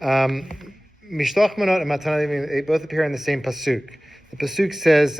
Mishloach Manot and Matanot Levim, they both appear in the same pasuk. The pasuk says,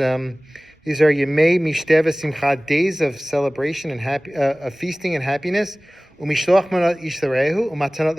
these are Yemei Mishteva Simcha, days of celebration and of feasting and happiness. Umishloach Manot Ish L'Rehu, Umatanot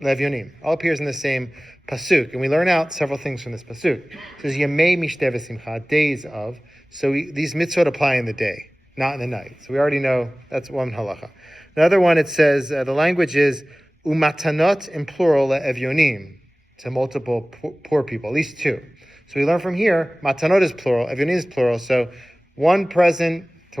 Levyonim. All appears in the same pasuk, and we learn out several things from this pasuk. It says Yemei Mishteva Simcha, days of. So these mitzvot apply in the day, not in the night. So we already know that's one halacha. Another one, it says the language is Umatanot in plural Evyonim, to multiple poor people, at least two. So we learn from here, Matanot is plural, Evyonim is plural. So one present to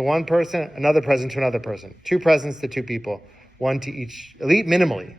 one person, another present to another person. Two presents to two people, one to each, elite minimally.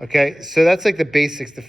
Okay, so that's like the basics, the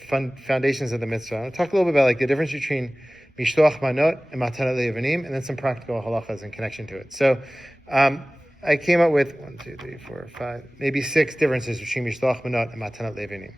foundations of the mitzvah. I'll talk a little bit about like the difference between Mishloach Manot and Matanot Le'Yevanim, and then some practical halachas in connection to it. So I came up with 1, 2, 3, 4, 5, maybe 6 differences between Mishloach Manot and Matanot Le'Yevanim.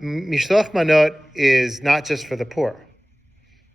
Mishloach Manot is not just for the poor.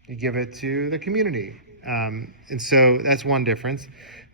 You give it to the community. And so that's one difference.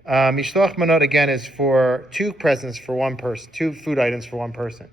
Mishloach Manot, again, is for 2 presents for one person, 2 food items for one person.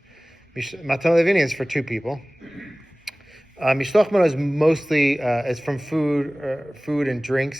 Matanot Le'Yevanim is for 2 people. Mishloach Manot is mostly is from food and drink.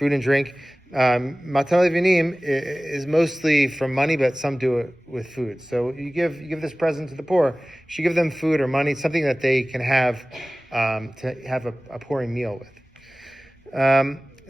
Matanot Le'Yevanim is mostly from money, but some do it with food. So you give this present to the poor. You should give them food or money, something that they can have to have a pouring meal with.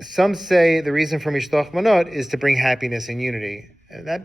Some say the reason for Mishloach Manot is to bring happiness and unity. And that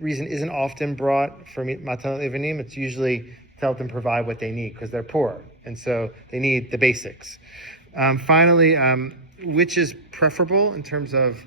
reason isn't often brought for Matanot Le'Yevanim. It's usually to help them provide what they need because they're poor. And so they need the basics. Finally, which is preferable in terms of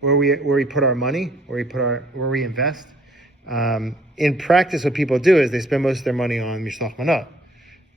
where we put our money, where we invest? In practice, what people do is they spend most of their money on Mishloach Manot.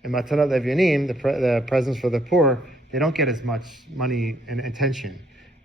And Matanot Le'Yevanim, the presents for the poor, they don't get as much money and attention.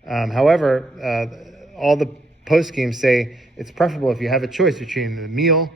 However, all the poskim say it's preferable if you have a choice between the meal,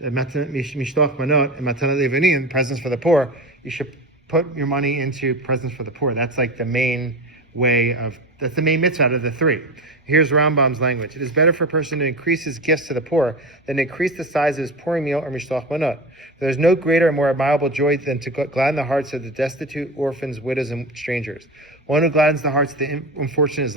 the Mishloach Manot, and Matanot Le'Yevanim, presents for the poor. You should put your money into presents for the poor. That's like the main that's the main mitzvah out of the 3. Here's Rambam's language. It is better for a person to increase his gifts to the poor than to increase the size of his pouring meal or Mishloach Manot. There is no greater and more admirable joy than to gladden the hearts of the destitute, orphans, widows, and strangers. One who gladdens the hearts of the unfortunate is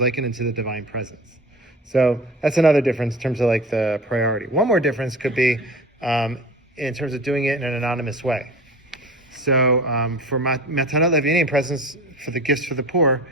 likened unto the divine presence. So that's another difference in terms of like the priority. One more difference could be in terms of doing it in an anonymous way. So for Matanot Le'Yevanim, presents for the gifts for the poor,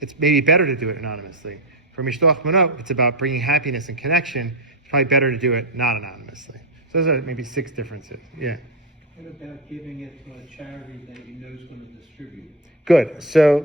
it's maybe better to do it anonymously. For Mishloach Manot, it's about bringing happiness and connection. It's probably better to do it not anonymously. So those are maybe 6 differences. Yeah. What about giving it to a charity that you know is going to distribute? Good. So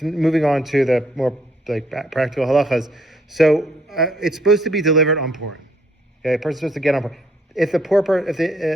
moving on to the more like practical halachas. So it's supposed to be delivered on Purim. Okay, a person's supposed to get on Purim. If the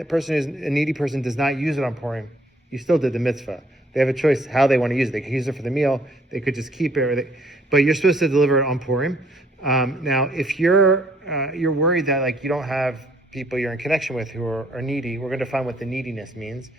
person who's a needy person does not use it on Purim, you still did the mitzvah. They have a choice how they want to use it. They can use it for the meal. They could just keep it. But you're supposed to deliver it on Purim. Now, if you're worried that like you don't have people you're in connection with who are needy, we're going to define what the neediness means.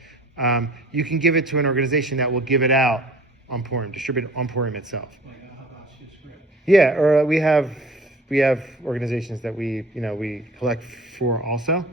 You can give it to an organization that will give it out on Purim, distribute it on Purim itself. Like a Havash script. Yeah, or we have organizations that we collect for also.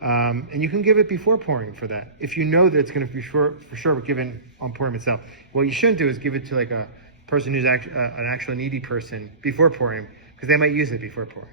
And you can give it before Purim for that. If you know that it's going to be for sure given on Purim itself. What you shouldn't do is give it to like a person who's an actual needy person before Purim, because they might use it before Purim.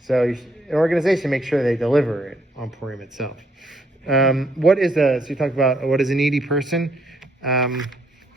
So an organization, make sure they deliver it on Purim itself. So you talked about what is a needy person? In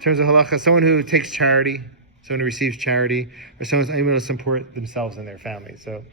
terms of halacha, someone who takes charity, someone who receives charity, or someone who's able to support themselves and their family. So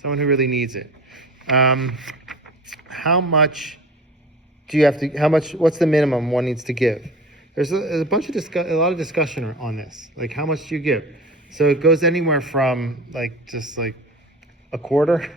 someone who really needs it. How much do you have to? What's the minimum one needs to give? There's a lot of discussion on this. Like, how much do you give? So it goes anywhere from like just like a quarter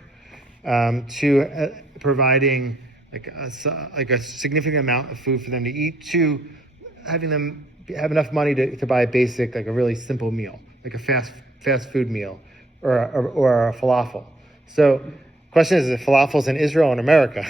to providing like a significant amount of food for them to eat, to having them have enough money to buy a basic, like a really simple meal, like a fast food meal, or a falafel. So question is falafels in Israel and America?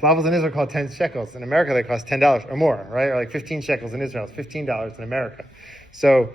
Falafels in Israel cost 10 shekels. In America, they cost $10 or more, right? Or like 15 shekels in Israel. It's $15 in America. So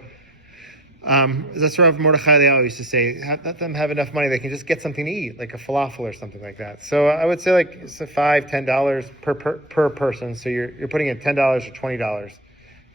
That's Rav Mordechai Eliyahu used to say, let them have enough money, they can just get something to eat, like a falafel or something like that. So I would say like it's $5-10 per person. So you're putting in $10 or $20.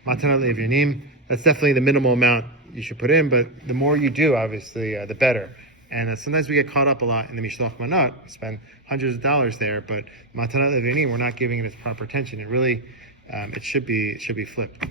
Matanot le'evyonim. That's definitely the minimal amount you should put in, but the more you do, obviously, the better. And sometimes we get caught up a lot in the Mishloach Manot, spend hundreds of dollars there, but Matanot le'evyonim, we're not giving it its proper attention. It really, it should be flipped.